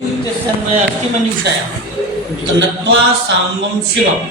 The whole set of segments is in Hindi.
अस्ति मंजूषायां तो नत्वा सांबम शिवम,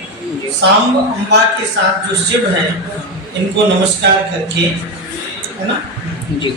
सांब अम्बा के साथ जो शिव है इनको नमस्कार करके, है ना जी।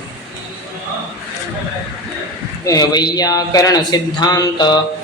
वैयाकरण सिद्धांत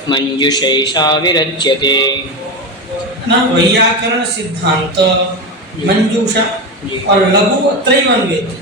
मंजुषैषा विरच्यते, ना वैयाकरण सिद्धांत मंजूषा और लघु त्रैवन्वेति,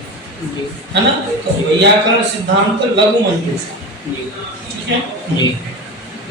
है ना। तो वैयाकरण सिद्धांत लघु मंजूषा, ठीक है जी।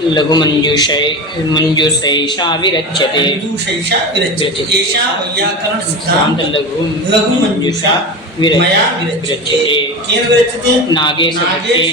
लघु मंजूषैषा विरच्यते, मंजूषैषा विरच्यते, एषा वैयाकरण सिद्धांत लघु लघु मंजूषा मया विरच्यते। केन विरच्यते? नागेश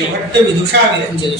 भट्ट विदुषा विरच्यते,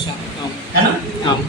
है ना। आम्।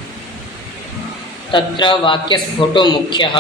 तत्र वाक्यस्फोटो मुख्यः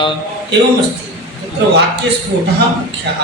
एवमस्ति, तत्र वाक्यस्फोटः मुख्यः।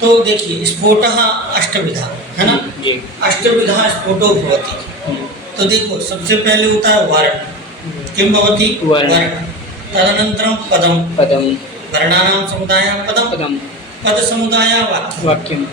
तो देखिए स्फोटः अष्टविधा, है ना। जी। अष्टविधा स्फोटो भवति। तो देखो सबसे पहले होता है वर्ण, किं भवति? वर्ण। तदनन्तरं पदम, पदम, वर्णानां समुदायः पदम, पदम, पद समुदायः वाक्यम, वाक्यम।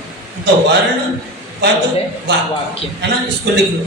तो वर्ण पद वाक्य, है ना। इसको लिख लो,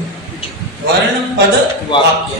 वर्ण पद वाक्य।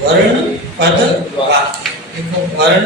वर्ण पद वाक्य, देखो वर्ण,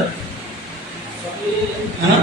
है ना,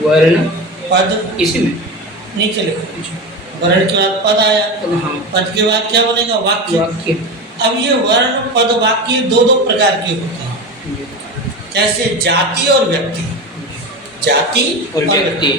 वर्ण पद, इसी में नीचे लिखो, वर्ण के बाद पद आया, हाँ। पद के बाद क्या बनेगा? वाक्य। वाक्य। अब ये वर्ण पद वाक्य दो दो प्रकार के होते हैं, जैसे जाति और व्यक्ति। जाति और व्यक्ति।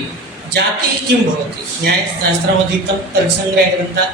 जाति किं भवति? न्यायशास्त्रमधीतं तर्कसंग्रह ग्रन्थः,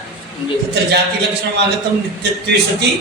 तत्र जाति लक्षणम् आगतं नित्यत्वे सति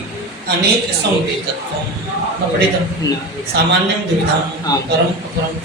अनेक संवेदत्वं न पठितं, सामान्यं द्विविधं परम अपरम च।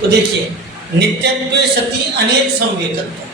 तो देखिए नित्यत्वे सति अनेक संवेदत्वं,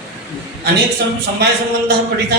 अनेक समवाय संबंधः पठितः,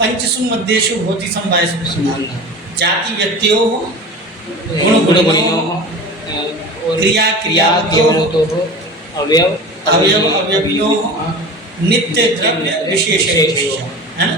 पंचसु मध्येषु भवति समवाय संबंधः, जाति व्यक्त्योः गुणगुणिनोः क्रिया क्रियावतोः अवयव अवयविनोः नित्य द्रव्य विशेषेषु, है ना।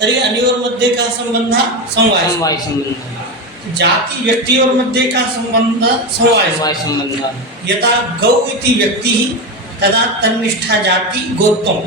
तर्हि अनयोर मध्ये का संबंधः? समवाय संबंधः। जाति व्यक्ति और मध्य का संबंध समवाय संबंधः। यथा गौ इति व्यक्तिः तदा तन्निष्ठा जाति गोत्वं,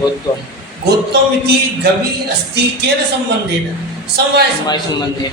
गोत्वम् इति गवी अस्ति केन संबंधेन? समवाय संबंधेन।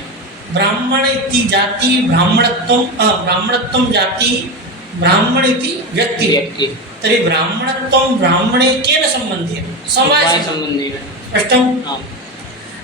ब्राह्मण इति जाति ब्राह्मणत्वं, ब्राह्मणत्वं जाति ब्राह्मण इति व्यक्ति, तर्हि ब्राह्मणत्वं ब्राह्मणे केन संबंधेन? समवाय संबंधेन। स्पष्टं?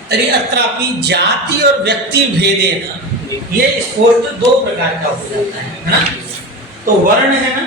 तर्हि अत्रापि जाति और व्यक्ति भेदेन ये स्फोट दो प्रकार का हो जाता है ना। तो वर्ण है ना,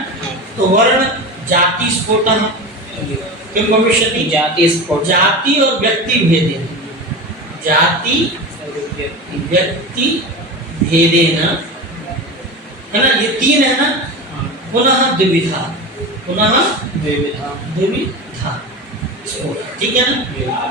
तो वर्ण जाति स्फोटः किं भविष्यति? जाति स्फोट। जाति और व्यक्ति भेदेन, जाति व्यक्ति भेदेन, है ना, ये तीन है ना। पुनः द्विविधा, पुनः द्विविधा, ठीक है ना।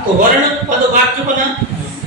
तो वर्ण पद वाक्य बना।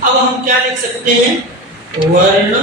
अब हम क्या लिख सकते हैं? वर्ण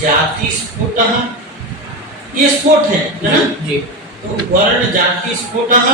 जाति स्फोटः, ये स्फोट है ना जी। तो वर्ण जाति स्फोटः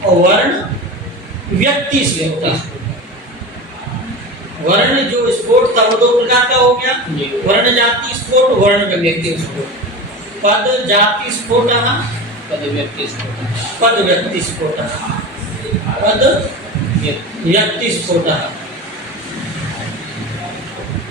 और वर्ण व्यक्ति स्फोटः। वर्ण जो स्फोट था वो दो प्रकार का हो गया, वर्ण जाति स्फोट, वर्ण व्यक्ति स्फोट। पद जाति स्फोटः, पद व्यक्ति स्फोटः, पद व्यक्ति स्फोटः, पद व्यक्ति स्फोटः।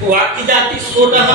वाक्य जाति स्फोटः,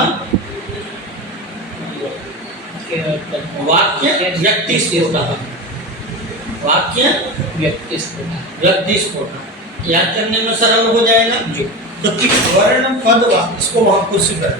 वाक्य व्यक्ति स्फोटः, वाक्य व्यक्ति स्फोटः, व्यक्ति स्फोटः। याद करने में सरल हो जाएगा जी। तो वर्ण पद वाक्य, इसको वहां कुछ कर,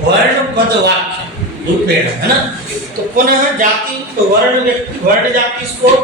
वर्ण पद वाक्य रूपेण, है ना। तो पुनः जाति, तो वर्ण व्यक्ति, वर्ण जाति स्फोट,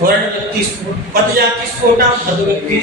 वर्ण व्यक्ति स्फोट, पद जाति स्फोटा, पद व्यक्ति,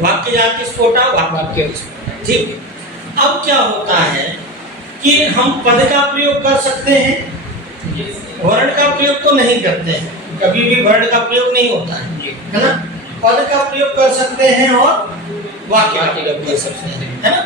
वाक्य जाति स्फोटा, वाक्य। ठीक है। अब क्या होता है कि हम पद का प्रयोग कर सकते हैं, वर्ण का प्रयोग तो नहीं करते हैं, कभी भी वर्ण का प्रयोग नहीं होता है ना। पद का प्रयोग कर सकते हैं और वाक्य का प्रयोग कर सकते हैं, है ना।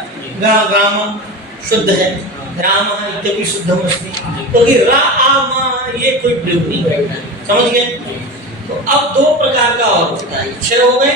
ग्रामम शुद्ध है, रामः इत्यपि शुद्धम अस्ति, तो ये रा आम ये कोई प्रयोग नहीं करेगा, समझ गए। तो अब दो प्रकार का और होता है, 6 हो गए,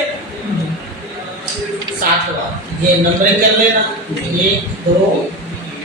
7वां ये नंबरिंग कर लेना, 1 2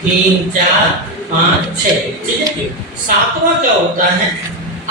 3 4 5 6, ठीक है। 7वां क्या होता है?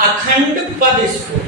अखंड पद स्फोट।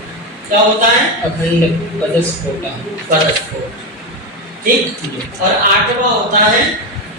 क्या होता है? अखंड पदस्फोट। पद स्फोट। ठीक। और आठवां होता है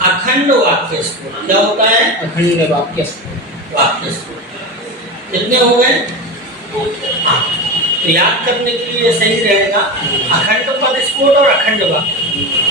अखंड वाक्य स्फोट। क्या होता है? अखंड वाक्य स्फोट। वाक्य स्फोट। कितने हो गए? हाँ। तो याद करने के लिए सही रहेगा अखंड पद स्फोट और अखंड वाक्य।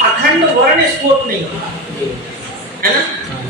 अखंड वर्ण स्फोट नहीं होता है ना,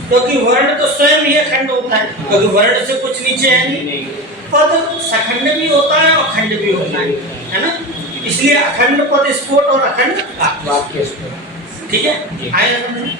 क्योंकि वर्ण तो स्वयं ही अखंड होता है, क्योंकि वर्ण से कुछ नीचे है नहीं। पद सखंड भी होता है और अखंड भी होता है ना, इसलिए अखंड पद स्फोट और अखंड वाक्य स्फोट। ठीक है, आए समझ में?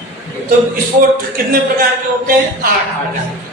तो स्फोट कितने प्रकार के होते हैं? 8 प्रकार के।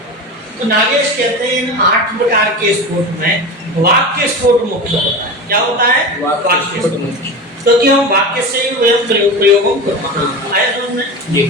तो नागेश कहते हैं इन 8 प्रकार के स्फोट में वाक्य स्फोट मुख्य होता है। क्या होता है? वाक्य स्फोट मुख्य, क्योंकि हम वाक्य से ही वयम प्रयोगों करते हैं। आए समझ में? जी।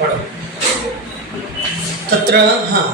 पढ़ो। तत्र हाँ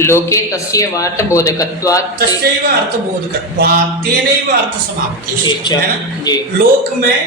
लोके तस्य वार्तबोधकत्वात् तस्यैव अर्थबोधकत्वात् तेनैव अर्थसमाप्तिश्च, है ना? जी। लोक में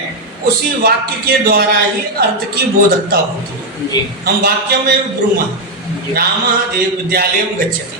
उसी वाक्य के द्वारा ही अर्थ की बोधकता होती है। जी। हम वाक्य में ब्रूमः रामः देव विद्यालयं गच्छति,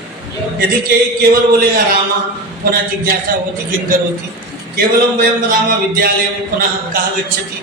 यदि केवल बोलेगा रामः पुनः जिज्ञासा होती किं करोति, केवलं वयं वदामः विद्यालयं पुनः कः गच्छति,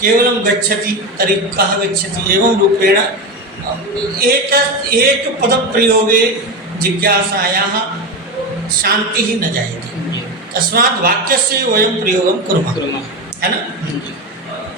केवलं गच्छति तर्हि कः गच्छति, एवं रूपेण एक पद प्रयोगे जिज्ञासायाः शांति ही न जायते। तस्मात् वाक्यस्य वयं प्रयोगं कुर्मः, है ना?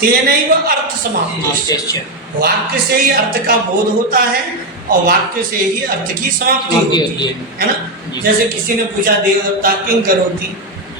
तेनैव अर्थ समाप्तिश्च, वाक्य से ही अर्थ का बोध होता है और वाक्य से ही अर्थ की समाप्ति होती है ना? जैसे किसी ने पूछा देवदत्ता किं करोति,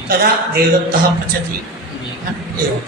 तदा देवदत्तः पचति, एवं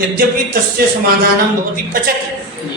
यद्यपि तस्य समाधानं भवति पचति,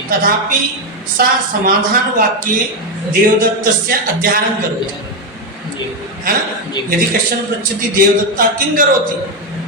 तथापि सा समाधान वाक्ये देवदत्तस्य अध्ययनं करोति, है ना? यदि कश्चन पृच्छति देवदत्ता किं करोति,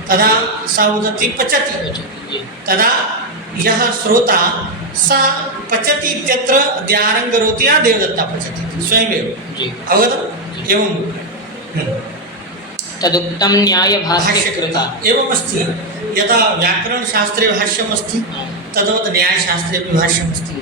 तदा सा वदति पचति, तदा यः श्रोता सा पचति इत्यत्र अध्ययनं करोति या देवदत्ता पचति स्वयमेव। अवगतम्? एवं तदुक्तं न्यायभाष्यकृता एवमस्ति, यथा व्याकरणशास्त्रे भाष्यमस्ति तद्वत् न्यायशास्त्रे अपि भाष्यमस्ति।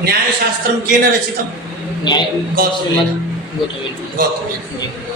न्यायशास्त्रं केन रचितं? गौतमेन।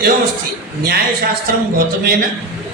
एवमस्ति, न्यायशास्त्रं गौतमेन,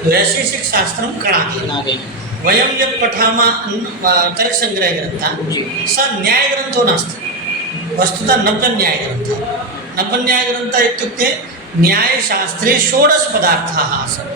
वैशेषिकशास्त्रं कणादेन। वयं यत् पठामः तर्कसङ्ग्रहग्रन्थः स न्यायग्रन्थो नास्ति, वस्तुतः नव्यन्यायग्रन्थः। नव्यन्यायग्रन्थः इत्युक्ते न्यायशास्त्रे 16 पदार्थाः आसन्,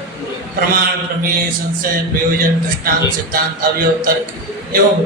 प्रमाण प्रमेय संशय प्रयोजन दृष्टांत सिद्धांत अवयव तर्क एवं,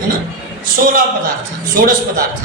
है ना? 16 पदार्थ,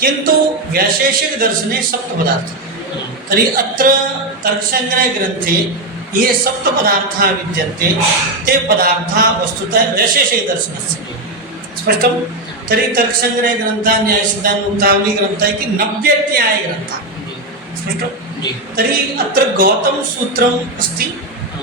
किंतु वैशेषिक दर्शने 7 पदार्थ। तर्हि अत्र तर्कसंग्रह ग्रंथे ये 7 पदार्थाः विद्यन्ते, ते पदार्थाः वस्तुतः वैशेषिक दर्शनस्य। स्पष्टं? तर्हि तर्कसंग्रह ग्रंथः न्यायसिद्धान्त मुक्तावली ग्रंथः इति 90 न्यायग्रन्थाः। स्पष्टं? तर्हि अत्र गौतम सूत्रम् अस्ति,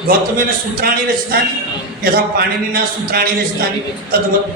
गौतमेन सूत्राणि रचितानि, यथा पाणिनिना सूत्राणि रचितानि तद्वत्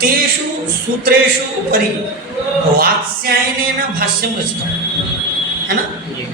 तेषु सूत्रेषु उपरि वात्स्यायनेन भाष्यं रचितं, है ना?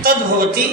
तद्भवति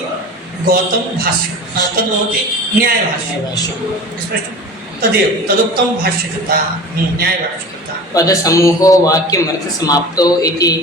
गौतम भाष्यं, तद्भवति न्यायभाष्यं। स्पष्टं? तदेव तदुक्तं भाष्यकृता न्यायभाष्यकृता। पदसमूहो वाक्यमर्थसमाप्तो इति।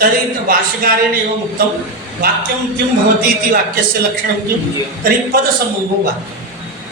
तर्हि भाष्यकारेण एवम् उक्तं वाक्यं किं भवति इति वाक्यस्य लक्षणं किं? तर्हि पदसमूहो वाक्यं,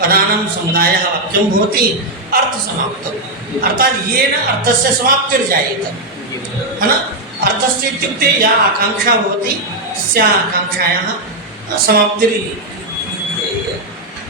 पदानां समुदायः वाक्यं भवति अर्थसमाप्तम्, अर्थात् येन अर्थस्य समाप्तिर्जायेत, है ना? अर्थस्य इत्युक्ते या आकांक्षा भवति तस्याः आकांक्षायाः समाप्तिर्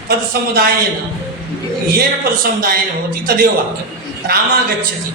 पदसमुदायेन, येन पदसमुदायेन भवति तदेव वाक्यं। रामः गच्छति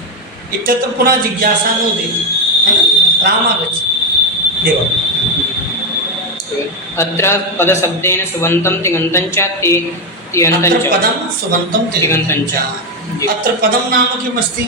इत्यत्र पुनः जिज्ञासा नोदेति, है ना? रामः गच्छति एवं। अत्र पदशब्देन सुबन्तं तिङन्तं च अत्र पदं सुबन्तं तिङन्तं च। अत्र पदं नाम किम् अस्ति?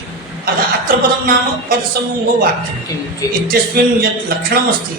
अत्र पदं नाम पदसमूहो वाक्यम् इत्यस्मिन् यत् लक्षणम् अस्ति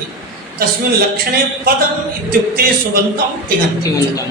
तस्मिन् लक्षणे पदम् इत्युक्ते सुबन्तं तिङन्तं।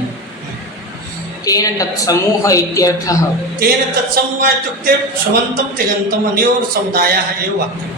तेन तत्समूह इत्यर्थः। तेन तत्समूह इत्युक्ते सुबन्तं तिङन्तं अनयोः समुदायः एव वाक्यम्।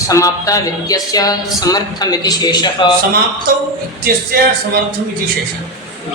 समाप्ता इत्यस्य समर्थमिति शेषः। समाप्तौ इत्यस्य समर्थमिति शेषः।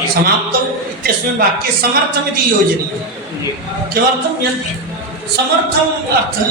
समाप्तौ इत्यस्मिन् वाक्ये समर्थमिति योजनीयम्। किमर्थं? यत्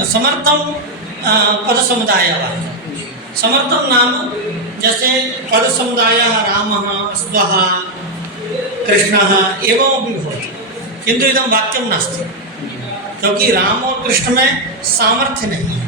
समर्थं पद समुदाय वाक्य। समर्थम नाम जैसे पद समुदाय रामः स्वः कृष्णः एवं भी भवति किंतु इदं वाक्यं नास्ति, क्योंकि राम और कृष्ण में सामर्थ्य नहीं है।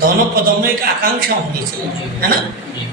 दोनों पदों में एक आकांक्षा होनी चाहिए, है ना।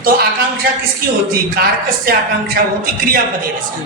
तो आकांक्षा किसकी होती? कारकस्य आकांक्षा होती क्रियापदेन से।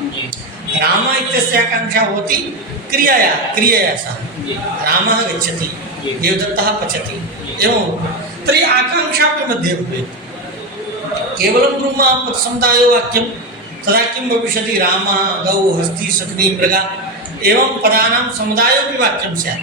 राम इत्यस्य आकांक्षा होती क्रियाया क्रियया सह। रामः गच्छति, देवदत्तः पचति एवं तर्हि आकांक्षा पे मध्ये भवेत्। केवलं ब्रह्म पदसमुदायो वाक्यं तदा किं भविष्यति? रामः गौ हस्ती शकुनी मृगा एवं पदानां समुदायोपि वाक्यं स्यात्,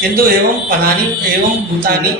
किन्तु एवं पदानि एवं भूतानि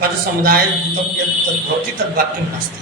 पद समुदाय भूतम यत् तद्भवति तद् वाक्यं नास्ति,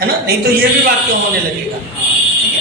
है ना। नहीं तो ये भी वाक्य होने लगेगा, ठीक है।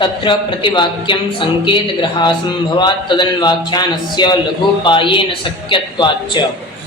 तत्र प्रतिवाक्यं संकेतग्रहासंभवात् तदन्वाख्यानस्य लघुपायेन शक्यत्वाच्च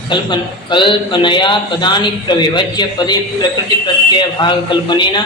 कल्पनया पदानि प्रविभज्य पदे प्रकृतिप्रत्ययभागकल्पनेन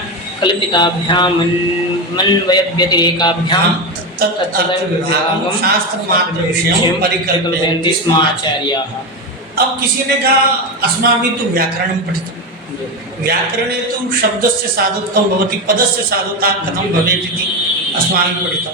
कल्पिताभ्यामन्वयव्यतिरेकाभ्यां तत्तदविभागं शास्त्रमात्रविषयं परिकल्पयन्ति स्म आचार्याः। अब किसी ने कहा अस्माभिः तु व्याकरणं पठितं, व्याकरणे तु शब्दस्य साधुत्वं भवति, पदस्य साधुता कथं भवेत् इति अस्माभिः पठितं,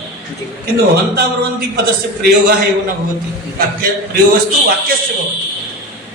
किन्तु भवन्तः ब्रुवन्ति पदस्य प्रयोगः एव न भवति, वाक्य प्रयोगस्तु वाक्यस्य भवति।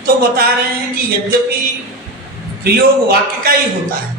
तो बता रहे हैं कि यद्यपि प्रयोग वाक्य का ही होता है,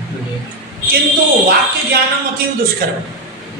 किंतु वाक्य ज्ञानम अतीव दुष्कर्म,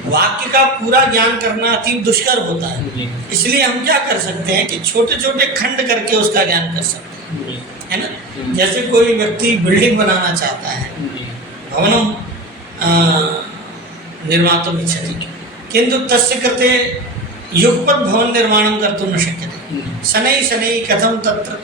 वाक्य का पूरा ज्ञान करना अतीव दुष्कर होता है। इसलिए हम क्या कर सकते हैं कि छोटे छोटे खंड करके उसका ज्ञान कर सकते हैं, है ना। जैसे कोई व्यक्ति बिल्डिंग बनाना चाहता है, भवनम निर्मातुम् इच्छति, किंतु तस्य कृते युगपत् भवन निर्माणं कर्तुं न शक्यते। शनैः शनैः कथं तत्र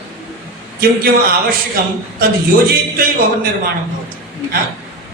किं किम् आवश्यकं तद् योजयित्वैव भवन निर्माणं भवति,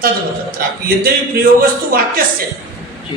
तद्वत् तत्रापि यद्यपि प्रयोगस्तु वाक्यस्य,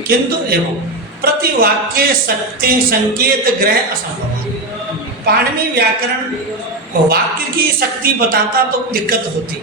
किंतु एवं प्रतिवाक्ये शक्ति संकेत ग्रह असंभव। पाणिनि व्याकरण वाक्य की शक्ति बताता तो दिक्कत होती,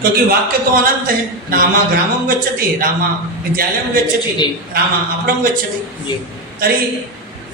क्योंकि वाक्य तो अनंत है। रामा ग्रामं गच्छति, रामा विद्यालयं गच्छति, रामा अपरं गच्छति। तर्हि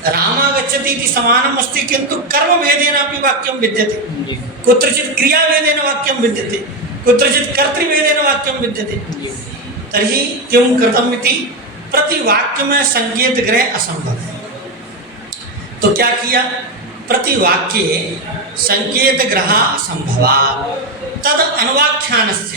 रामा गच्छति इति समानम् अस्ति, किन्तु कर्मभेदेन अपि वाक्यं विद्यते। कुत्रचित् क्रियाभेदेन वाक्यं विद्यते, कुत्रचित् कर्तृभेदेन वाक्यं विद्यते। तर्हि किं कृतम् इति प्रतिवाक्य में संकेत ग्रह असंभव है। तो क्या किया? प्रतिवाक्ये संकेत ग्रह असंभवात् तद अनुवाख्यानस्य,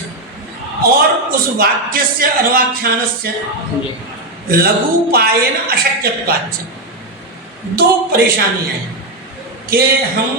और उस वाक्यस्य अनुवाख्यानस्य लघुपायेन अशक्यत्वाच्च। दो परेशानियां हैं कि हम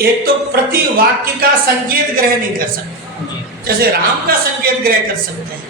एक तो प्रतिवाक्य का संकेत ग्रह नहीं कर सकते, जैसे राम का संकेत ग्रह कर सकते हैं,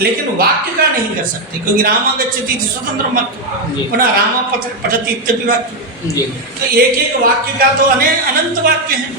लेकिन वाक्य का नहीं कर सकते, क्योंकि रामा गच्छति इति स्वतंत्र वाक्य, पुनः रामा पठति इत्यपि वाक्य। तो एक एक वाक्य का तो अनंत वाक्य है,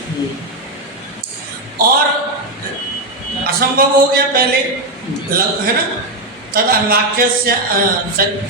और असंभव हो गया पहले, है ना। तद अनुवाक्यस्य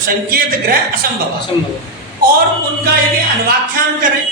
संकेत ग्रह असंभव। और उनका यदि अनुवाख्यान करें,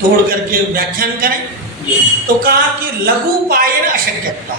तोड़ करके व्याख्यान करें, तो कहा कि लघु उपायेन अशक्यत्वा,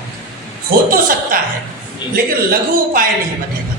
हो तो सकता है लेकिन लघु उपाय नहीं बनेगा,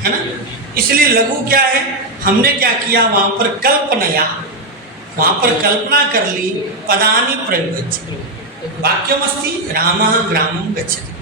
है ना। इसलिए लघु क्या है? हमने क्या किया, वहाँ पर कल्पनया, वहाँ पर कल्पना कर ली, पदानि प्रविभज्य। वाक्यमस्ति रामः ग्रामं गच्छति,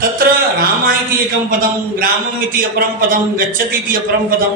तत्र राम इति एकं पदं, ग्रामम् इति अपरं पदं, गच्छति इति अपरं पदं,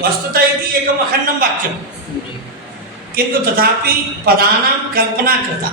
वस्तुतः इति एकम् अखण्डं वाक्यं, किन्तु तथापि पदानां कल्पना कृता,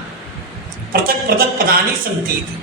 पृथक पृथक पदानि सन्ति इति,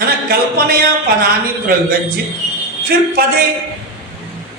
है ना। कल्पनया पदानि प्रविभज्य, फिर पदे,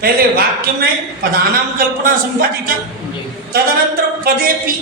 पहले वाक्य में पदानां कल्पना संपादिता, तदनंतर पदेपि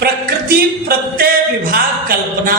प्रकृति प्रत्यय विभाग कल्पना।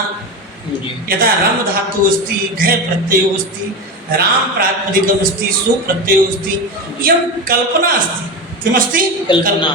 यदा रम धातु अस्ति, घय प्रत्ययो अस्ति, राम प्रातिपदिकम् अस्ति, सु प्रत्ययो अस्ति, इयं कल्पना अस्ति। किमस्ति? कल्पना।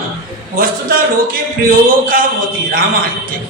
वस्तुतः लोके प्रयोगों का भवति रामः इत्येव,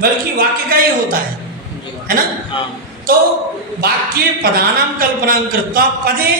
बल्कि वाक्य का ही होता है ना। तो वाक्ये पदानां कल्पनां कृत्वा पदे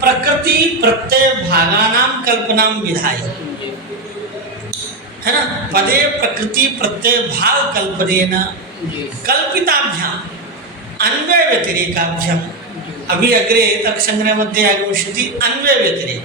प्रकृति प्रत्यय भागानां कल्पनां विधाय, है ना। पदे प्रकृति प्रत्यय भाग कल्पनेन कल्पिताभ्याम अन्वय व्यतिरेकाभ्याम, अभी अग्रे तर्क संग्रह मध्ये आगमिष्यति अन्वय व्यतिरेक,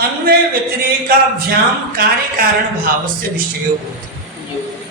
अन्वय व्यतिरेकाभ्याम कार्य कारण भावस्य निश्चयो भवति।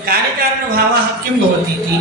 कार्यकारण भावः किं भवति इति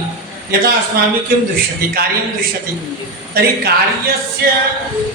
यथा अस्माभिः किं दृश्यते, कार्यं दृश्यते, तर्हि कार्यस्य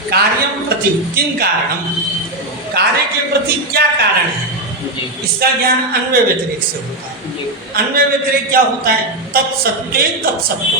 कार्यं प्रति किं कारणं, कार्य के प्रति क्या कारण है, इसका ज्ञान अन्वय व्यतिरेक से होता है। अन्वय व्यतिरेक क्या होता है? तत्सत्वे तत्सत्व,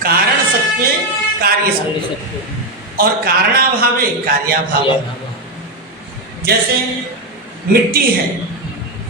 कारण सत्वे कार्य सत्व, और कारणाभावे कार्याभाव। जैसे मिट्टी है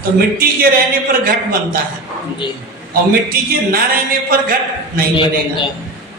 तो मिट्टी के रहने पर घट बनता है और मिट्टी के न रहने पर घट नहीं बनेगा।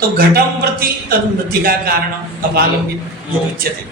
तो घटम प्रति तद मृत्तिका कारण कपालों उच्यते,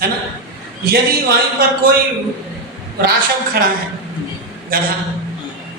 है ना। यदि वहीं पर कोई राशम खड़ा है, गधा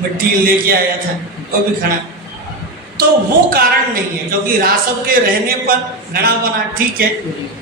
मिट्टी लेके आया था वो भी खड़ा, तो वो कारण नहीं है, क्योंकि राशम के रहने पर घड़ा बना, ठीक है,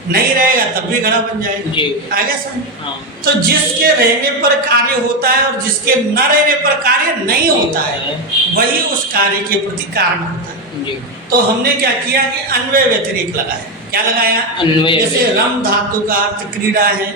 नहीं रहेगा तब भी घड़ा बन जाएगा। आगे समझ। तो जिसके रहने पर कार्य होता है और जिसके न रहने पर कार्य नहीं होता है, वही उस कार्य के प्रति कारण होता है। तो हमने क्या किया कि अन्वय व्यतिरेक लगाया। क्या लगाया? जैसे रम धातु का अर्थ क्रीड़ा है,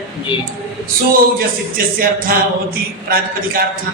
सुऔजस इत्यस्य अर्थ होती प्रातिपदिकार्थ।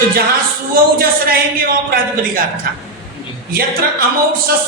तो जहाँ सुऔजस रहेंगे वहाँ प्रातिपदिकार्थ। यत्र अमौसस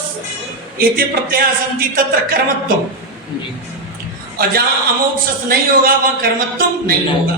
इति प्रत्यय सन्ति तत्र कर्मत्वम, और जहाँ अमौसस नहीं होगा वहाँ कर्मत्वम नहीं होगा।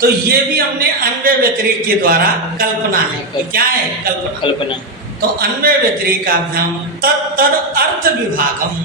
तो ये भी हमने अन्वय व्यतिरेक के द्वारा कल्पना है। क्या है? कल्पना। तो अन्वय व्यतिरेकाभ्याम तद अर्थ विभागम,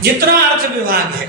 जितना अर्थ विभाग है,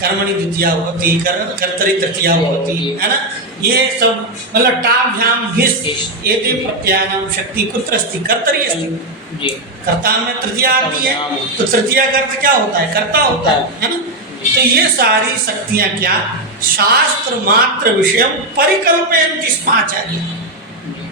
कर्मणि द्वितीया होती, कर्तरि तृतीया होती, है ना, ये सब मतलब टाभ्याम हिस् एते प्रत्ययानाम शक्ति कुत्र अस्ति? कर्तरि अस्ति। कर्ता में तृतीया आती है, तो तृतीया का अर्थ क्या होता है? कर्ता होता है ना। तो ये सारी शक्तियाँ क्या शास्त्र मात्र विषय परिकल्पयन्ति स्म आचार्य।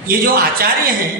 ये जो आचार्य हैं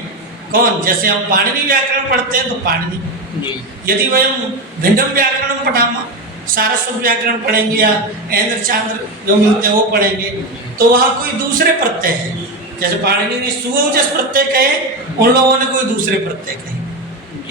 कौन? जैसे हम पाणिनि व्याकरण पढ़ते हैं तो पाणिनि, यदि वयम भिन्नम व्याकरण पढ़ामा, सारस्वत व्याकरण पढ़ेंगे या ऐन्द्र चांद्र जो मिलते हैं वो पढ़ेंगे, तो वहाँ कोई दूसरे प्रत्यय है। जैसे पाणिनि ने सुऔजस प्रत्यय कहे, उन लोगों ने कोई दूसरे प्रत्यय कहे,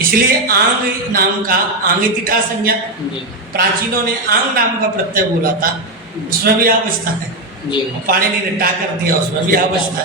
इसलिए आंग नाम का आंगितिका संज्ञा, प्राचीनों ने आंग नाम का प्रत्यय बोला था, उसमें भी आवश्यकता है, पाणिनि ने टा कर दिया, उसमें भी आवश्यकता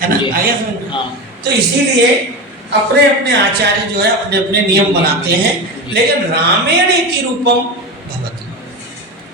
है ना। आगे समझ। तो इसीलिए अपने अपने आचार्य जो है अपने अपने नियम बनाते हैं, लेकिन रामेण इति रूपम भवति,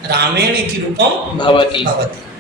रामेण इति रूपम भवति।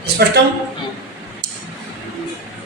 स्पष्टम।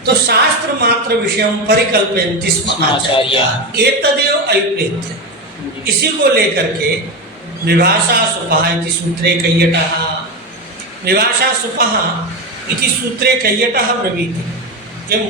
तो शास्त्र मात्र विषयम परिकल्पयन्ति स्म आचार्य एतदेव अभिप्रेत्य। इसी को लेकर के विभाषा सुपः इति सूत्रे कैयटः, विभाषा सुपः इति सूत्रे कैयटः ब्रवीति किम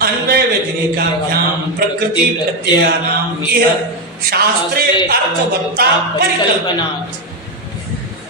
अन्वय व्यतिरेकाभ्याम प्रकृति प्रत्ययानाम इह शास्त्रे अर्थवत्ता परिकल्पनात्।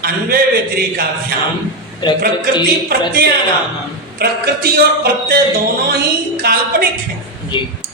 अन्वय व्यतिरेकाभ्याम प्रकृति प्रत्ययानाम, प्रकृति और प्रत्यय दोनों ही काल्पनिक हैं,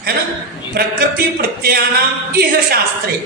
है ना। प्रकृति प्रत्ययानाम इह शास्त्रे,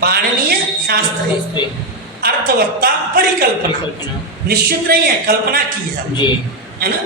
पाणिनीय शास्त्रे, अर्थवत्ता परिकल्पना, निश्चित नहीं है, कल्पना की है ना।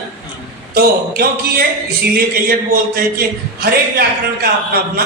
तो क्योंकि ये इसीलिए कैयट बोलते हैं कि हर एक व्याकरण का अपना अपना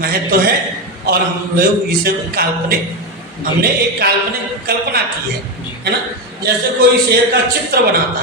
महत्व है, और हम लोग इसे काल्पनिक, हमने एक काल्पनिक कल्पना की है ना। जैसे कोई शेर का चित्र बनाता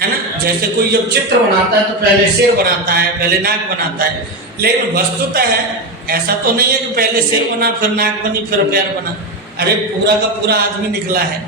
है ना, जैसे कोई जब चित्र बनाता है तो पहले शेर बनाता है, पहले नाक बनाता है, लेकिन वस्तुतः है ऐसा तो नहीं है कि पहले शेर बना फिर नाक बनी फिर पैर बना। अरे पूरा का पूरा आदमी निकला है,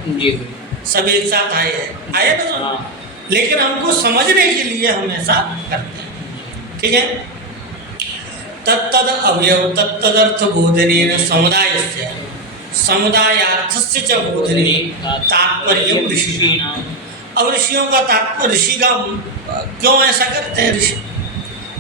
सब एक साथ आए ना। लेकिन हमको समझने के लिए हम ऐसा करते हैं, ठीक है। तत्तद अवयव तत्तदर्थ बोधनेन समुदायस्य समुदायार्थस्य च बोधने तात्पर्य ऋषि। अब ऋषियों का तात्पर्य, ऋषि का क्यों ऐसा करते हैं ऋषि?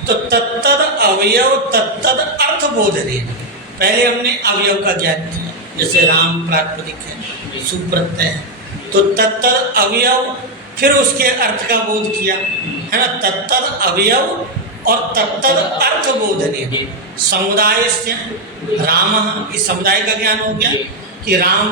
तो तत्तद अवयव तत्तद अर्थ बोधने, पहले हमने अवयव का ज्ञान किया, जैसे राम प्रातिपदिक है, सुप्रत्यय है, तो तत्तद अवयव, फिर उसके अर्थ का बोध किया, है ना। तत्तद अवयव और तत्तद अर्थ बोधने समुदाय से राम, इस समुदाय का ज्ञान हो गया कि राम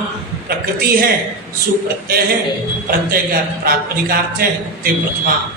प्रकृति है, सुप्रत्यय है, प्रत्यय के अर्थ प्रातिपदिकार्थ है, ते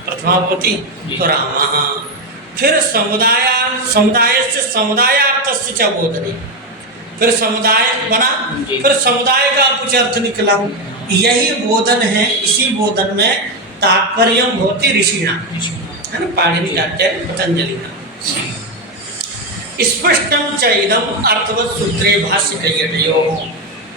प्रथमापति तो राम। फिर समुदाय से समुदायार्थस्य च बोधने, फिर समुदाय बना, फिर समुदाय का कुछ अर्थ निकला, यही बोधन है। इसी बोधन में तात्पर्य होती ऋषिणा, है ना, पाणिनि कात्यायन पतंजलि का। स्पष्टम च इदम अर्थवत सूत्रे भाष्य कैयटयो,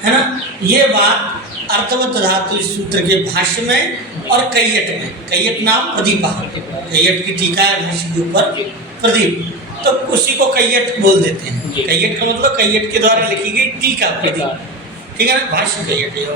है ना, ये बात अर्थवत धातु इस सूत्र के भाष्य में और कैयट में, कैयट नाम प्रदीप, कैयट की टीका है भाष्य के ऊपर प्रदीप, तो उसी को कैयट बोल देते हैं। कैयट का मतलब कैयट के द्वारा लिखी गई टीका प्रदीप, ठीक है ना, भाष्य कैयटयो।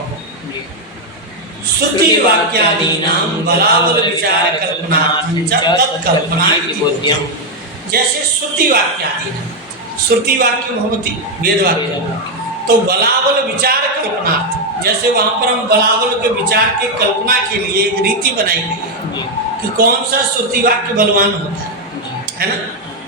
श्रुति वाक्यादीनां बलाबल विचार कल्पनार्थं च तत्कल्पना इति बोध्यम्। जैसे श्रुति वाक्यादि, श्रुति वाक्य भवति वेद वाक्य, तो बलाबल विचार कल्पनार्थ, जैसे वहाँ पर हम बलाबल के विचार के कल्पना के लिए एक रीति बनाई गई है कि कौन सा श्रुति वाक्य बलवान होता है ना,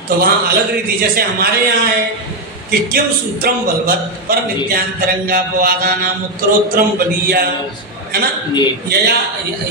तो वहाँ अलग रीति, जैसे हमारे यहाँ है कि किम सूत्रम बलवत पर नित्यांतरंगापवादानाम उत्तरोत्तरम बलीया, है ना, यया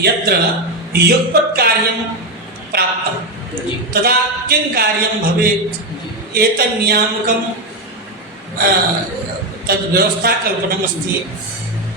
यत्र युगपत् कार्यम प्राप्तम तदा किं कार्यम भवेत् एतन्नियामकम तद व्यवस्था कल्पनम अस्ति।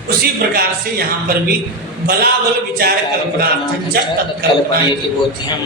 उसी प्रकार से यहाँ पर भी बलाबल विचार कल्पनार्थं च तत्कल्पना इति बोध्यम्।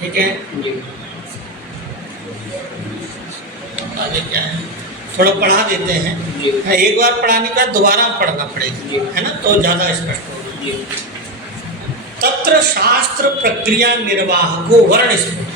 ठीक है, आगे क्या है, थोड़ा पढ़ा देते हैं, एक बार पढ़ाने के बाद दोबारा पढ़ना पड़ेगा, है ना, तो ज़्यादा स्पष्ट होगा। तत्र शास्त्र प्रक्रिया निर्वाहको वर्ण स्फोट।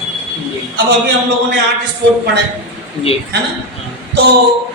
अब अभी हम लोगों ने 8 स्फोट पढ़े, है ना, तो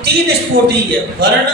3 स्फोट ही है, वर्ण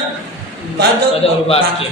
पद और वाक्य।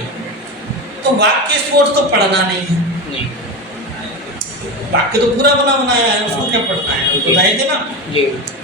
तो वाक्य स्फोट तो पढ़ना नहीं है, वाक्य तो पूरा बना बनाया है, उसको क्या पढ़ना है, बताए थे ना,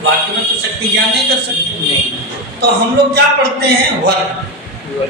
वाक्य में तो शक्ति ज्ञान नहीं कर सकते। तो हम लोग क्या पढ़ते हैं, वर्ण।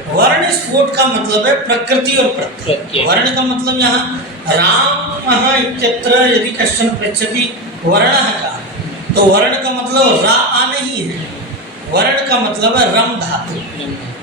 वर्ण स्फोट का मतलब है प्रकृति और प्रत्यय। वर्ण का मतलब यहाँ राम इत्यत्र यदि कश्चन पृच्छति वर्णः का, तो वर्ण का मतलब रा आ नहीं है, वर्ण का मतलब है रम धातु,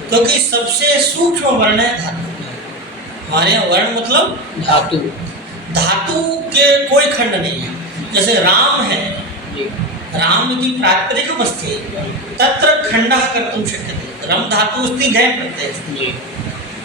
क्योंकि सबसे सूक्ष्म वर्ण है धातु। हमारे यहाँ वर्ण मतलब धातु, धातु के कोई खंड नहीं है। जैसे राम है, राम यदि प्राकृतिकम् अस्ति तत्र खंडः कर्तुं शक्यते, रम धातु अस्ति घय प्रत्यय,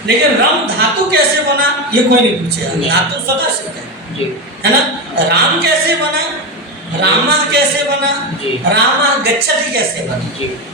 लेकिन रम धातु कैसे बना ये कोई नहीं पूछेगा, धातु स्वतः सिद्ध है ना। राम कैसे बना, रामा कैसे बना, रामा गच्छति कैसे बना,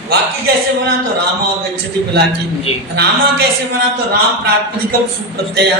वाक्य कैसे बना, तो रामा गच्छति मिला के। रामा कैसे बना, तो राम प्रातिपदिकम सुप्रत्यय,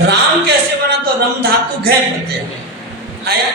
राम कैसे बना, तो रम धातु घय प्रत्यय आया।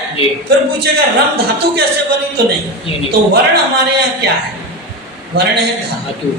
फिर पूछेगा रम धातु कैसे बनी, तो नहीं। तो वर्ण हमारे यहाँ क्या है, वर्ण है धातु,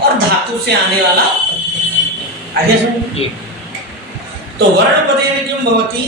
और धातु से आने वाला आगे सुन। तो वर्ण पदेन किम भवति,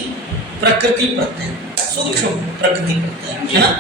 प्रकृति प्रत्यय, सूक्ष्म प्रकृति प्रत्यय, है ना।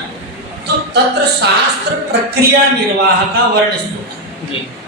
तो तत्र शास्त्र प्रक्रिया निर्वाह का वर्ण स्फोट।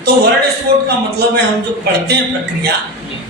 तो वर्ण स्फोट का मतलब है हम जो पढ़ते हैं प्रक्रिया,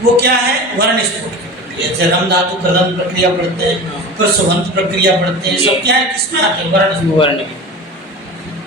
वो क्या है, वर्ण स्फोट की प्रक्रिया। जैसे रम धातु प्रथम प्रक्रिया पढ़ते हैं, फिर सुबंत प्रक्रिया पढ़ते हैं, सब क्या है, किसमें आते हैं, वर्ण।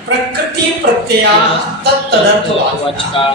प्रकृति प्रत्यय तत्तदर्थवाचका।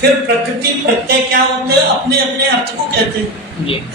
फिर प्रकृति प्रत्यय क्या होते हैं, अपने अपने अर्थ को कहते हैं।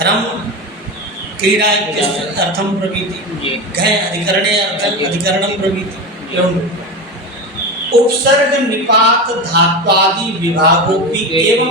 रम क्रीड़ा अर्थम प्रभृति, घय अधिकरणे अर्थम अधिकरणम प्रभृति। उपसर्ग निपात धात्वादि विभागों की एवं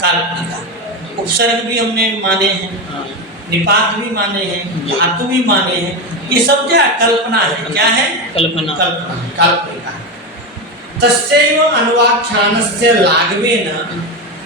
काल्पनिका। उपसर्ग भी हमने माने हैं, निपात भी माने हैं, धातु भी माने हैं, ये सब क्या कल्पना है, क्या है, कल्पना, काल्पनिका। तस्यैव अनुवाख्यानस्य लाघवेन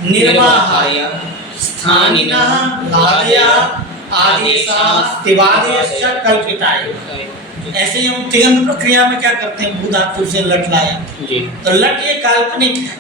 निर्वाहाय स्थानिनः लादया आदेशास्तिवादेश्च कल्पिताय। ऐसे ही हम तिगंत प्रक्रिया में क्या करते हैं, भू धातु से लट लाया, तो लट ये काल्पनिक है,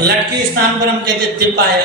लट के स्थान पर हम कहते हैं तिप आया।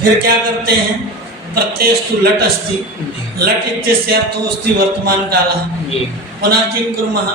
फिर क्या करते हैं, प्रत्ययस्तु लट अस्ति, लट इत्यस्य अर्थो अस्ति वर्तमान कालः, पुनः किं कुर्मः,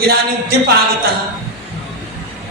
इदानीं तिप आगतः,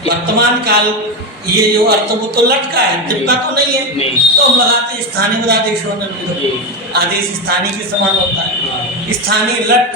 वर्तमान काल ये जो अर्थ वो तो लट का है, तिप का तो नहीं है, तो हम लगाते स्थानीय आदेश होने, आदेश स्थानीय के समान होता है। स्थानीय लट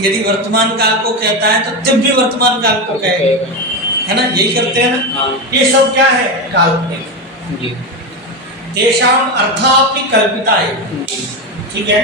यदि वर्तमान काल को कहता है तो तिप भी वर्तमान काल को कहेगा, है ना, यही करते हैं ना। ये सब क्या है, काल्पनिक। तेषाम अर्थापि कल्पिता है, ठीक है।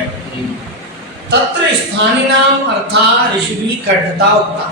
तत्र स्थानीनाम अर्था ऋषि खड्डता उक्ता।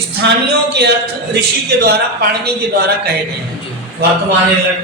स्थानियों के अर्थ ऋषि के द्वारा, पाणिनि के द्वारा कहे गए हैं। वर्तमाने लट,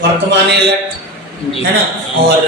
वर्तमाने लट, है ना, और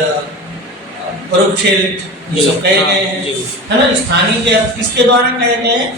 परोक्षे लिट, ये सब कहे गए हैं, जी। है ना। स्थानीय के अर्थ किसके द्वारा कहे गए हैं?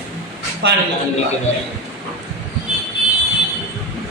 पाणिनि पाणिनि के द्वारा।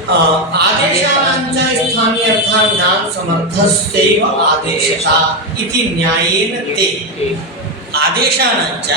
आदेशानांच स्थानीय अर्थानां समर्थस्यैव आदेशता इति न्यायेन ते। आदेशानांच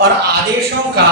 और आदेशों का,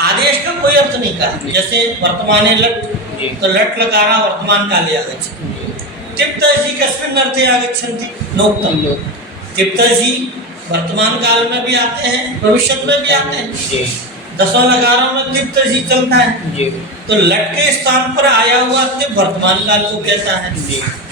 आदेश का कोई अर्थ नहीं कहा। जैसे वर्तमाने लट, तो लट लकारा वर्तमान काले आगच्छति। तिप्तसि कस्मिन् अर्थे आगच्छन्ति? नोक्तम्। तिप्तसि वर्तमान काल में भी आते हैं, भविष्य में भी आते हैं। 10 लकारों में तिप्तसि चलता है। तो लट के स्थान पर आया हुआ तिप वर्तमान काल को कहता है,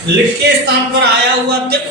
लिट के स्थान पर आया हुआ तिप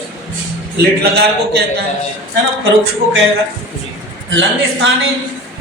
लिट लकार को कहता है ना, परोक्ष को कहेगा। लंग स्थाने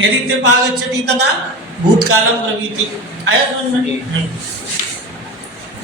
यदि तिप आगच्छति तदा भूतकालम ब्रवीति। आया समझ में?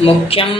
मुख्यं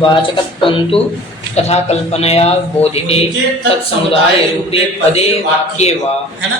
वाचकत्वन्तु तथा कल्पनया बोधिते तत्समुदाय रूपे पदे वाक्ये वा। है ना।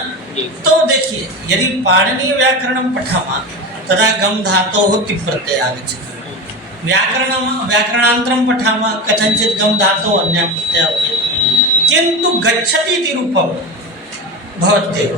तो देखिए, यदि पाणिनीय व्याकरणं पठामः तदा गम धातोः तिप् प्रत्यय आगच्छति। व्याकरणान्तरं पठामः कथञ्चित् गम धातोः अन्यः प्रत्ययः भवेत्। किन्तु गच्छति इति रूपं भवत्येव।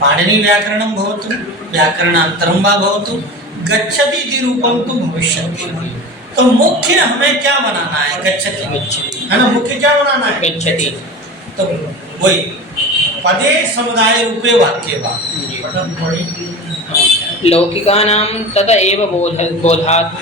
पाणिनीय व्याकरणं भवतु, व्याकरणान्तरं वा भवतु, गच्छति इति रूपं तु भविष्यति। तो मुख्य हमें क्या बनाना है? गच्छति, है ना। मुख्य क्या बनाना है? गच्छति। तो वही पदे समुदाय रूपे वाक्ये वा। लौकिकानां तद एव बोधात्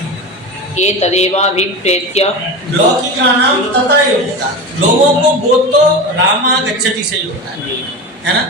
एतदेवाभिप्रेत्य। लौकिकानां तथा एव बोधात्, लोगों को बोध तो रामा गच्छति से ही होता है ना।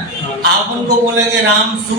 आप उनको बोलेंगे राम सु,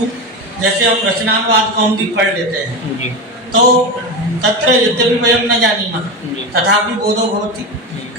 जैसे हम रचनानुवाद कौमुदी पढ़ लेते हैं, तो तत्र यद्यपि वयं न जानीमः तथापि बोधो भवति।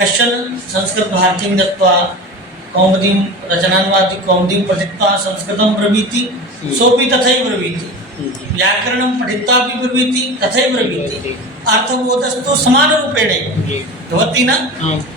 कश्चन संस्कृत भारतीं दत्वा कौमुदीं रचनानुवादि कौमुदीं पठित्वा संस्कृतं ब्रवीति, सोऽपि तथैव ब्रवीति। व्याकरणं पठित्वा भी ब्रवीति, तथैव ब्रवीति। अर्थबोधस्तु समान रूपेण भवति न,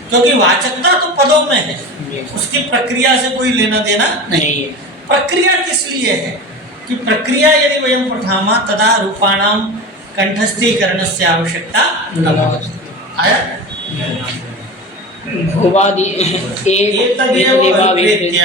क्योंकि वाचकता तो पदों में है, उसकी प्रक्रिया से कोई लेना देना नहीं है। प्रक्रिया किस लिए है कि प्रक्रिया यदि वयं पठामः तदा रूपाणां कंठस्थीकरणस्य आवश्यकता न भवति। आया? भुवादि एतदेवाभिप्रेत्य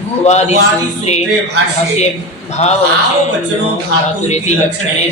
भुवादिसूत्रे भाष्ये भाववचनो धातुरिति लक्षणे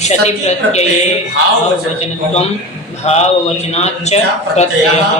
सति प्रत्यये भाववचनत्वं भाववचनाच्च प्रत्ययः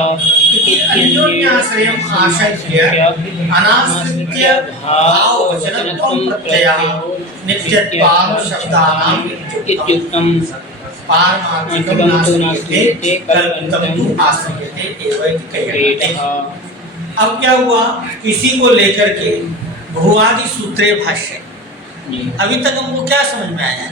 अन्योन्याश्रयम् आशंक्य अनाश्रित्य भाववचनत्वं प्रत्ययः नित्यत्वात् शब्दानाम् इत्युक्तम्। पारमार्थिकं नास्ति कल्पितं तु आश्रयते एव इति कह्यते। अब क्या हुआ? इसी को लेकर के भुवादि सूत्रे भाष्य। अभी तक हमको क्या समझ में आया?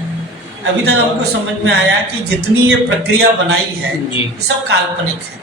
अभी तक हमको समझ में आया कि जितनी ये प्रक्रिया बनाई है ये सब काल्पनिक है।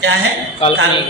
क्या है? काल्पनिक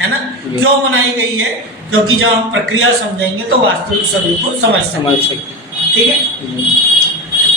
है ना। क्यों बनाई गई है? क्योंकि जब हम प्रक्रिया समझेंगे तो वास्तविक स्वरूप को समझ सकते। ठीक है।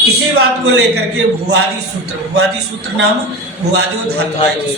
इसी बात को लेकर के भुवादि सूत्र नाम भुवादियो धातु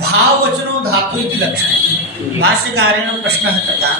भाववचनो धातु इति लक्षणे। भाष्यकारेण प्रश्नः तथा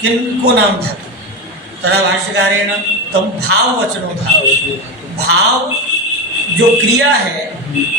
किनको नाम धातु? तदा भाष्यकारेण तम भाववचनो धातु। भाव जो क्रिया है,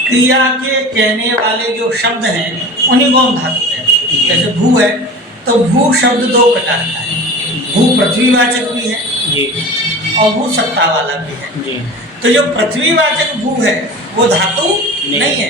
क्रिया के कहने वाले जो शब्द हैं उन्हीं को हम धातु कहते हैं। जैसे भू है तो भू शब्द 2 प्रकार का है। भू पृथ्वीवाचक भी है और भू सत्ता वाला भी है। तो जो पृथ्वीवाचक भू है वो धातु नहीं है,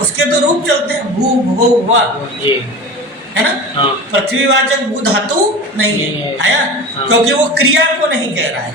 उसके तो रूप चलते हैं भू भुव भुवा, है ना। पृथ्वीवाचक भू धातु नहीं है। आया? क्योंकि वो क्रिया को नहीं कह रहा है।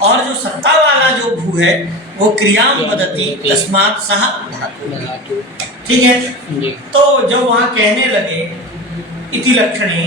और जो सत्ता वाला जो भू है वो क्रियां वदति तस्मात् सः धातु। ठीक है। तो जब वहाँ कहने लगे इति लक्षणे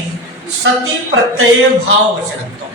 सति प्रत्यय भाववचनत्वम्,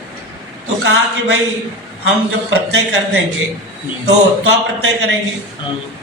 तो कहा कि भाई हम जब प्रत्यय कर देंगे तो त्व प्रत्यय करेंगे,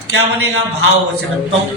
क्या बनेगा? भाववचनत्वम्।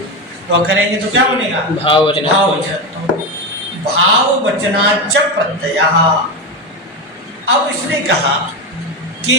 तो करेंगे तो क्या बनेगा? भाववचनत्वम्। भाववचनाच्च प्रत्ययः। अब इसने कहा कि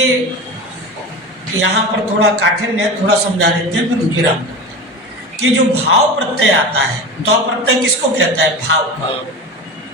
यहाँ पर थोड़ा काठिन्य है, थोड़ा समझा देते हैं फिर विराम करते हैं कि जो भाव प्रत्यय आता है, तो प्रत्यय किसको कहता है? भाव।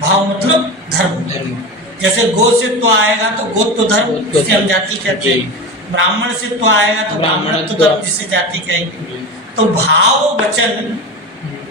भाव मतलब धर्म। जैसे गो से तो आएगा तो गोत्व धर्म जिसे हम जाति कहते हैं, ब्राह्मण से तो आएगा तो ब्राह्मणत्व धर्म जिसे जाति कहेंगे। तो भाव वचन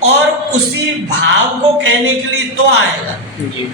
और उसी भाव को कहने के लिए तो आएगा। जी।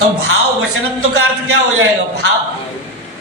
तो भाव वचनत्व का अर्थ क्या हो जाएगा? भाव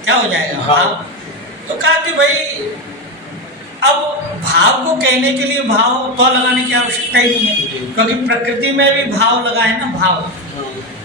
क्या हो जाएगा? भाव। तो कहा कि भाई अब भाव को कहने के लिए भाव तो लगाने की आवश्यकता ही नहीं है, क्योंकि प्रकृति में भी भाव लगा है ना, भाव।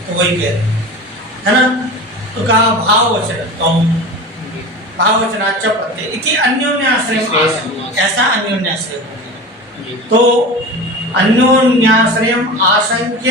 तो वही कह रहे है ना। तो कहा भाव वचनत्वम, भाव वचनाच प्रत्यय इति अन्योन्याश्रय, ऐसा अन्योन्याश्रय हो गया। तो अन्योन्याश्रय आशंक्य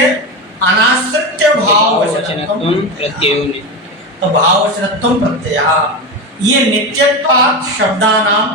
अनाश्रित्य भाव वचनत्वम प्रत्ययो। तो भाव वचनत्वम प्रत्यय, ये नित्यत्वात् शब्दानाम,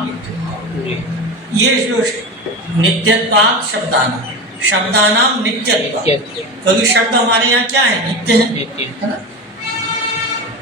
ये जो नित्यत्वात् शब्दानाम नित्यत्व, क्योंकि शब्द हमारे यहाँ क्या है? नित्य है ना।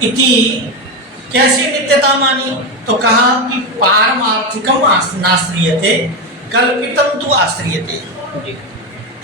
इति कैसी नित्यता मानी? तो कहा कि पारमार्थिकम नाश्रियते कल्पितम तु आश्रियते।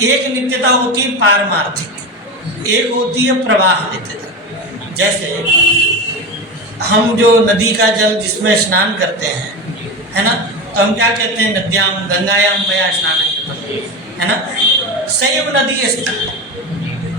एक नित्यता होती है पारमार्थिक, एक होती है प्रवाह नित्यता। जैसे हम जो नदी का जल जिसमें स्नान करते हैं, है ना, तो हम क्या कहते हैं? नद्याम गंगायाम मया स्नानं कृतम्, है ना। सैव नदी अस्ति,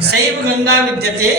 सैव गंगा विद्यते,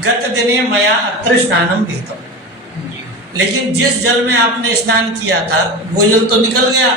गत दिने मया अत्र स्नानं विहितम्। लेकिन जिस जल में आपने स्नान किया था वो जल तो निकल गया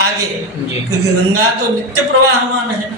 आगे, क्योंकि गंगा तो नित्य प्रवाहमान है ना,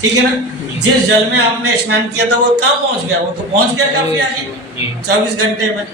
ठीक है ना। जिस जल में आपने स्नान किया था वो कहाँ पहुँच गया? वो तो पहुँच गया काफी आगे, 24 घंटे में।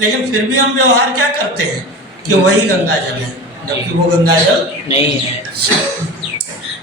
लेकिन फिर भी हम व्यवहार क्या करते हैं कि वही गंगा जल है, जबकि वो गंगा जल नहीं है।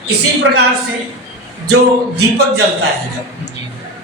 इसी प्रकार से जो दीपक जलता है जब,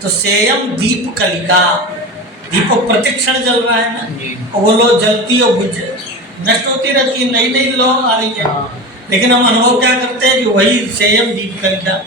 तो सेयम दीप कलिका, दीपक प्रतिक्षण जल रहा है ना, और वो लो जलती और बुझ नष्ट होती रहती है, नई नई लो आ रही है। लेकिन हम अनुभव क्या करते हैं कि वही सेयम दीप कलिका।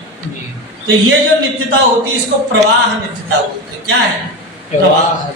तो ये जो नित्यता होती है इसको प्रवाह नित्यता बोलते हैं। क्या है? प्रवाह।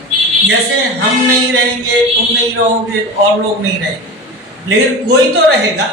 जैसे हम नहीं रहेंगे, तुम नहीं रहोगे, और लोग नहीं रहेंगे, लेकिन कोई तो रहेगा,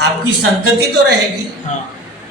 आपकी संतति तो रहेगी।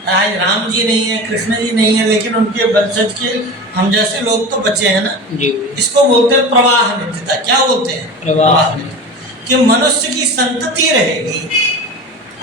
आज राम जी नहीं है, कृष्ण जी नहीं है, लेकिन उनके वंशज के हम जैसे लोग तो बचे हैं ना। इसको बोलते हैं प्रवाह नित्यता। क्या बोलते हैं? प्रवाह नित्यता। कि मनुष्य की संतति रहेगी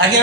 आगे।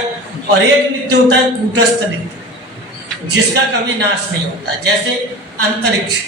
और एक नित्य होता है कूटस्थ नित्य, जिसका कभी नाश नहीं होता। जैसे अंतरिक्ष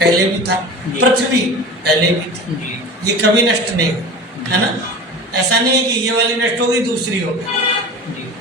पहले भी था, पृथ्वी पहले भी थी, ये कभी नष्ट नहीं हो, है ना। ऐसा नहीं है कि ये वाली नष्ट होगी दूसरी होगी।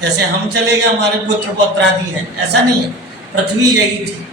जैसे हम चले गए, हमारे पुत्र पौत्र आदि हैं, ऐसा नहीं है। पृथ्वी यही थी,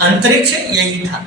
अंतरिक्ष यही था,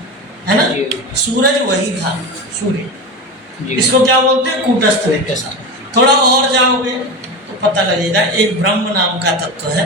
है ना। सूरज वही था, सूर्य। इसको क्या बोलते हैं? कूटस्थ नित्य। थोड़ा और जाओगे तो पता लगेगा, एक ब्रह्म नाम का तत्व है।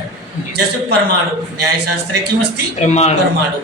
जैसे परमाणु, न्याय शास्त्र की मस्ती परमाणु,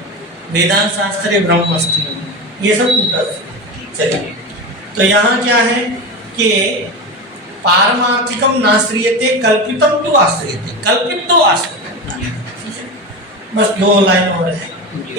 वेदांत शास्त्र ब्रह्म अस्ति, ये सब कूटस्थ। चलिए, तो यहाँ क्या है कि पारमार्थिकम नाश्रियते कल्पितम तो आश्रियते, कल्पित तो आश्रियते। बस 2 लाइन और है।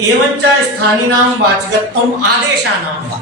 एवं च स्थानीनाम वाचकत्वम आदेशानाम वा।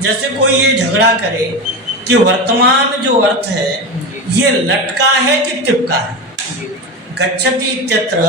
जैसे कोई ये झगड़ा करे कि वर्तमान जो अर्थ है ये लटका है कि तिपका है। गच्छति इत्यत्र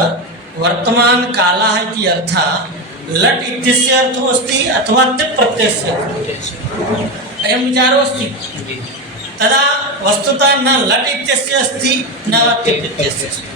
वर्तमान कालः इति अर्थः लट इत्यस्य अर्थो अस्ति अथवा तिप् प्रत्ययस्य अयं विचारो अस्ति। तदा वस्तुतः न लट इत्यस्य अस्ति न तिप् इत्यस्य अस्ति,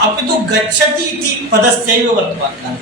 अपितु गच्छति इति पदस्यैव वर्तमान कालः।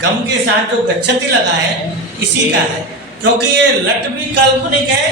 गम के साथ जो गच्छति लगा है इसी का है, क्योंकि ये लट भी काल्पनिक है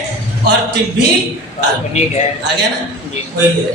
और तिप भी काल्पनिक है। आ गया ना, वही है।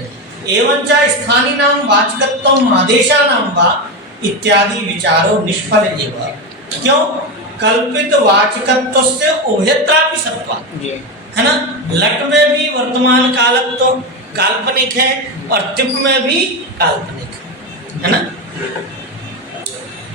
एवं च स्थानीनां वाचकत्वम आदेशानां वा इत्यादि विचारो निष्फल एव। क्यों? कल्पित वाचकत्वस्य उभयत्रापि सत्त्वात्, है ना। लट में भी वर्तमान कालत्व काल्पनिक है और तिप में भी काल्पनिक है ना।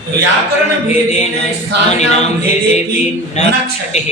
व्याकरण भेदेन स्थानीनां भेदेपि न क्षतिः।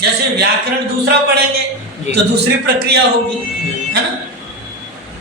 जैसे व्याकरण दूसरा पढ़ेंगे तो दूसरी प्रक्रिया होगी, है ना,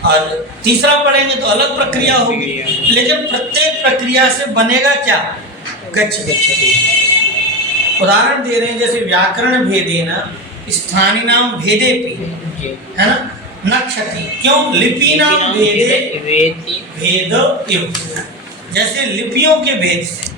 और तीसरा पढ़ेंगे तो अलग प्रक्रिया होगी, लेकिन प्रत्येक प्रक्रिया से बनेगा क्या? गच्छति। उदाहरण दे रहे हैं, जैसे व्याकरण भेदेन स्थानीनां भेदेपि, है ना, न क्षति। क्यों? लिपीनां भेदे भेद इव। जैसे लिपियों के भेद से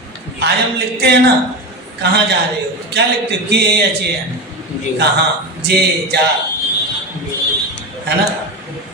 आज हम लिखते हैं ना, कहाँ जा रहे हो तो क्या लिखते हो? KHAN, कहाँ, जे जा, है ना।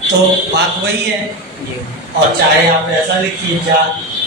तो बात वही है। और चाहे आप ऐसा लिखिए जा,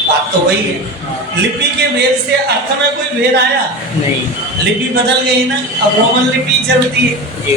बात तो वही है। लिपि के भेद से अर्थ में कोई भेद आया नहीं। लिपि बदल गई ना, अब रोमन लिपि चलती है, जी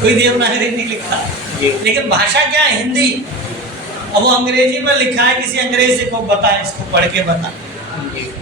कोई देवनागरी नहीं लिखता। जी लेकिन भाषा क्या है? हिंदी। अब वो अंग्रेजी में लिखा है, किसी अंग्रेज से को बता, इसको पढ़ के बता, जी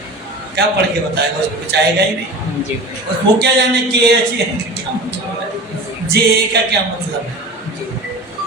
क्या पढ़ के बताएगा? उसको कुछ आएगा ही नहीं। जी वो क्या जाने के एच का क्या मतलब है, जे का क्या मतलब है। जी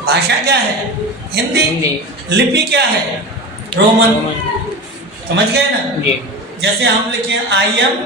भाषा क्या है? हिंदी। हिंदी। लिपि क्या है? रोमन। समझ गए ना? जी जैसे हम लिखे आई एम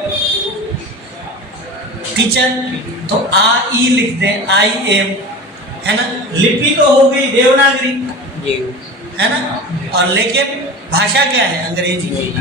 टीचर, तो आ ई लिख दें, आई एम, है ना। लिपि तो हो गई देवनागरी, जी है ना। और लेकिन भाषा क्या है? अंग्रेजी।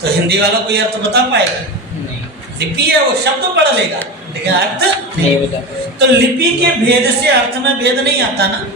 तो हिंदी वाला कोई अर्थ बता पाएगा? नहीं लिपि है, वो शब्द पढ़ लेगा लेकिन अर्थ नहीं बता। तो लिपि के भेद से अर्थ में भेद नहीं आता ना।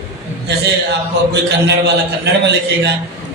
जैसे आपको कोई कन्नड़ वाला कन्नड़ में लिखेगा,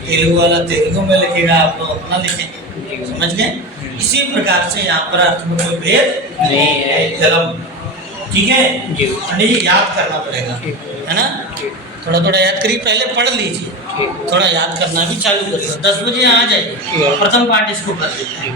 तेलुगु वाला तेलुगु में लिखेगा, आप लोग अपना लिखेंगे। समझ गए? इसी प्रकार से यहाँ पर अर्थ में कोई भेद नहीं है। जलम, ठीक है जी पंडित जी, याद करना पड़ेगा, है ना। थोड़ा थोड़ा याद करिए, पहले पढ़ लीजिए, थोड़ा याद करना भी चालू करिए। 10 बजे यहाँ आ जाइए, प्रथम पाठ इसको कर लीजिए,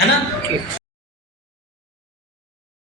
है ना।